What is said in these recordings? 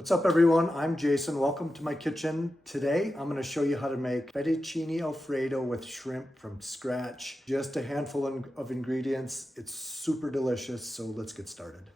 What's up everyone? I'm Jason. Welcome to my kitchen. Today I'm going to show you how to make fettuccine Alfredo with shrimp from scratch. Just a handful of ingredients. It's super delicious, so let's get started.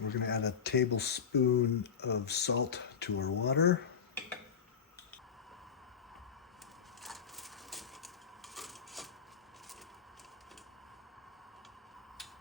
We're going to add a tablespoon of salt to our water.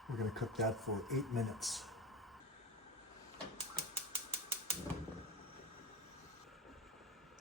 We're going to cook that for 8 minutes.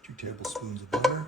Two tablespoons of butter.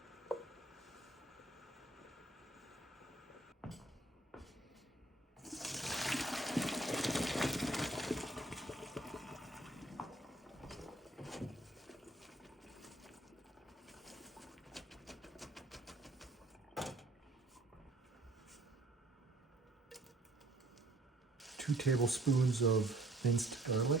Two tablespoons of minced garlic.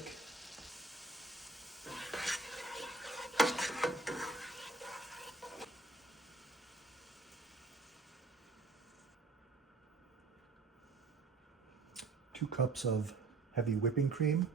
Two cups of heavy whipping cream.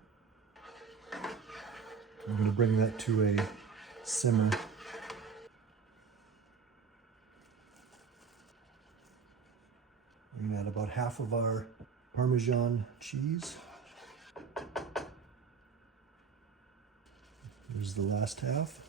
I'm going to bring that to a simmer. We're going to add about half of our Parmesan cheese. Here's the last half.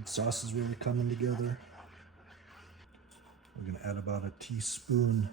The sauce is really coming together. We're going to add about a teaspoon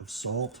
of salt.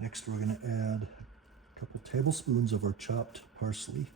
Next, we're going to add a couple tablespoons of our chopped parsley.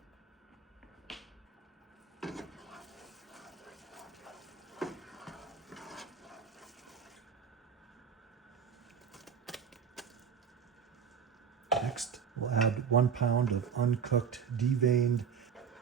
Next, we'll add 1 pound of uncooked, deveined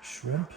shrimp.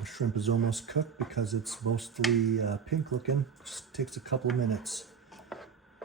The shrimp is almost cooked because it's mostly pink looking. Just takes a couple of minutes.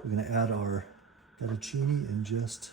We're going to add our fettuccine in just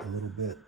a little bit.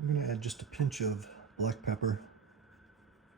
I'm going to add just a pinch of black pepper,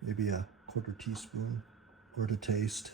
maybe a 1/4 teaspoon, or to taste.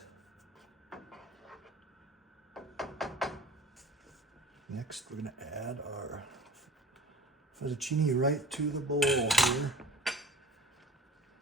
Next, we're going to add our fettuccine right to the bowl here.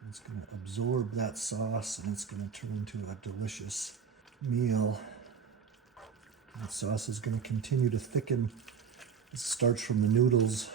It's going to absorb that sauce and it's going to turn into a delicious meal. That sauce is going to continue to thicken. It starts from the noodles.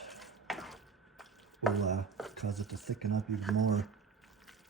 Will cause it to thicken up even more.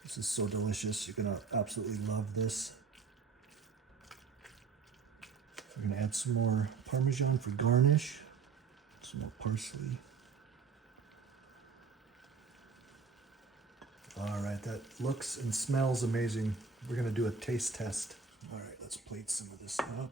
This is so delicious. You're going to absolutely love this. We're going to add some more Parmesan for garnish. Some more parsley. All right, that looks and smells amazing. We're gonna do a taste test. All right, let's plate some of this up.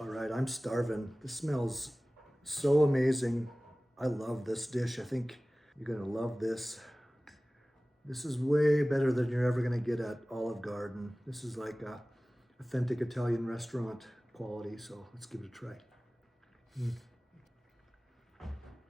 All right, I'm starving. This smells so amazing. I love this dish. I think you're gonna love this. This is way better than you're ever gonna get at Olive Garden. This is like a authentic Italian restaurant quality, so let's give it a try.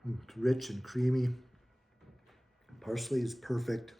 It's rich and creamy. Parsley is perfect.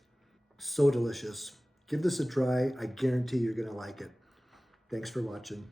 So delicious. Give this a try. I guarantee you're gonna like it. Thanks for watching.